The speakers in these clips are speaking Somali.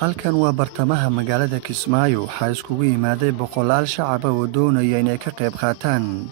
halkan waa bartamaha magaalada Kismaayo waxaa iskugu yimaaday boqolaal shacab oo doonaya inay ka qayb qaataan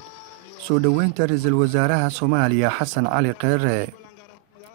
soo dhaweynta ra'iisul wasaaraha Soomaaliya Xasan Cali Kheyre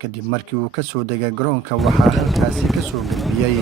kadib markii uu ka soo degay garoonka waxaa halkaasi ka soo galbiyay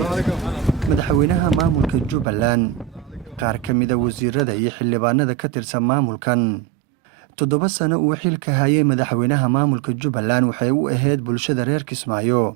madaxweynaha maamulka Jubbaland qaar ka mid ah wasiirada iyo xildhibaanada ka tirsan maamulkan 7 sano uu xilka hayay madaxweynaha maamulka Jubbaland waxay u ahayd bulshada reer Kismaayo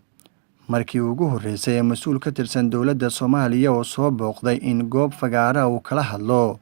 markii ugu horeysay ee mas'uul ka tirsan dawladda Soomaaliya oo soo booqday in goob fagaara uu kala hadlo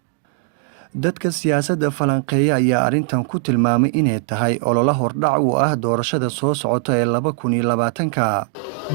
dadka siyaasadda falanqeeya ayaa arintan ku tilmaamay inay tahay olole hordhac u ah doorashada soo socota ee 2020ka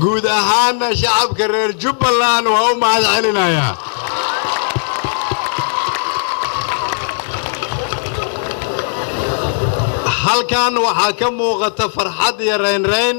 guud ahaan shacabka reer Jubbaland waa u mahadcelinayaa halkan waxaa ka muuqata farxad iyo reynreyn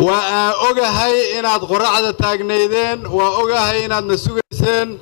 waa ogahay inaad qoraxda taagneedeen waa ogahay inaad na sugayseen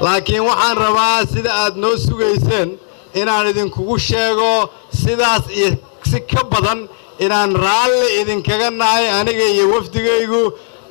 laakiin waxaan rabaa sida aad noo sugayseen inaan idinkugu sheego sidaas iyo si ka badan inaan raalli idinkaga nahay aniga iyo wafdigaygu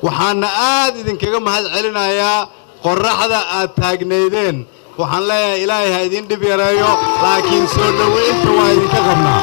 waxaana aad idinkaga mahadcelinayaa qoraxda aad taagneedeen waxaan leeyahay ilaahay ha idin dhib yareeyo laakiin soo dhaweynta waa idinka qabnaa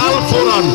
kal furan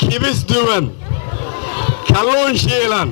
kibis duwan kalluun shiilan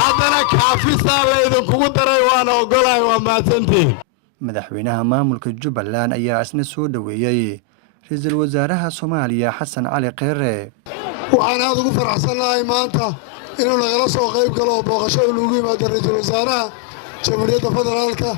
haddana kaafisaa la idinkugu daray waana ogolahay waa mahadsantihiin madaxweynaha maamulka Jubbaland ayaa isna soo dhaweeyay ra'iisul wasaaraha Soomaaliya Xasan Cali Kheyre waxaan aad ugu faraxsanahay maanta inuu nagala soo qayb galo booqasho ugu yimaado ra'iisul wasaaraha Jamhuuriyadda Federaalka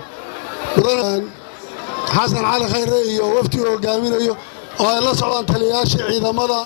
Xasan Cali Kheyre iyo wafdiga hogaaminayo oo ay la socdaan taliyayaasha ciidamada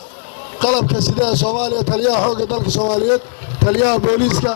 qalabka sida Soomaaliya taliyaha xoogga dalka Soomaaliyeed taliyaha booliiska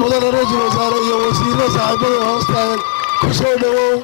mudane ra'iisul wasaare iyo wasiirada saaxiibada hoostaagan ku soo dhawow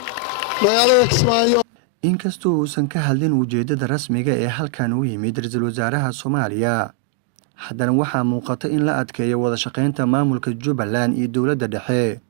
magaalada Kismaayo inkastoo uusan ka hadlin ujeedada rasmiga ee halkan u yimid ra'iisul wasaaraha Soomaaliya haddana waxaa muuqata in la adkeeyo wada shaqeynta maamulka Jubbaland iyo dawladda dhexe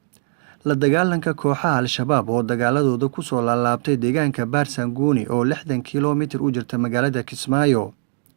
la dagaalanka kooxaha al-shabaab oo dagaaladooda ku soo laalaabtay deegaanka Baarsanguuni oo 60 kiiloomitir u jirta magaalada Kismaayo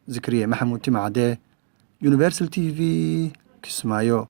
Zikriye Maxamuud Timcade Universal TV Kismaayo